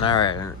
Alright,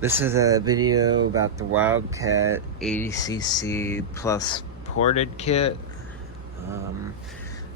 this is a video about the Wildcat 80cc plus ported kit.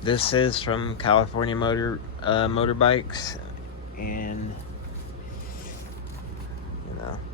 This is from California Motorbikes, and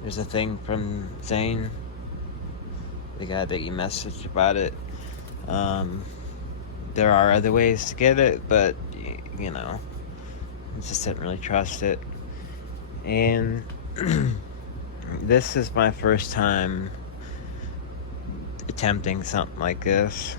there's a thing from Zane, the guy that you messaged about it. There are other ways to get it, but I just didn't really trust it. And this is my first time attempting something like this,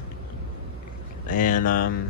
and I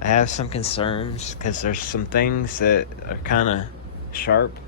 have some concerns because there's some things that are kind of sharp.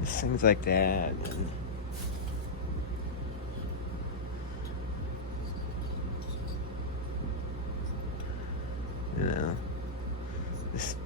Just things like that. And this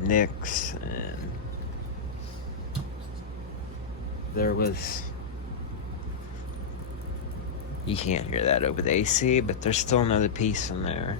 nicks, and there was, you can't hear that over the AC, but there's still another piece in there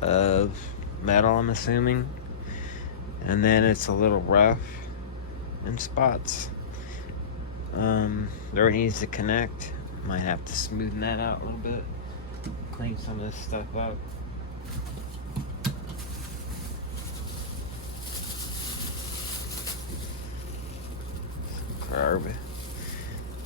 of metal, I'm assuming, and then it's a little rough in spots. There it needs to connect. Might have to smoothen that out a little bit, clean some of this stuff up.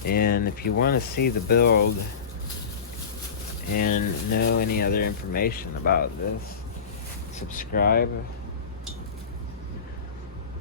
And if you want to see the build and know any other information about this, subscribe.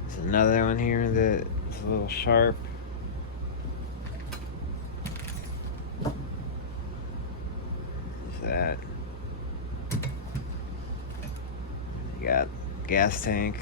There's another one here that is a little sharp. There's that. You got gas tank.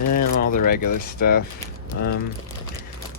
And all the regular stuff.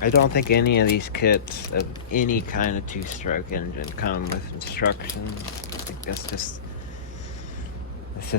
I don't think any of these kits of any kind of two-stroke engine come with instructions. I think that's just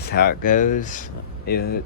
how it goes. It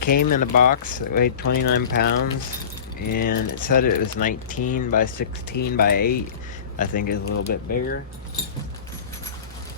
came in a box that weighed 29 pounds, and it said it was 19 by 16 by 8. I think it's a little bit bigger.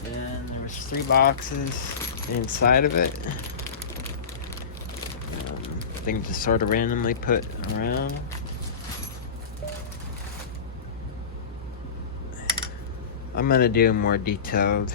And there was 3 boxes inside of it. Things just sort of randomly put around. I'm gonna do a more detailed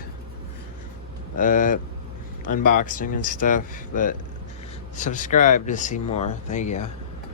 unboxing and stuff, but subscribe to see more. Thank you.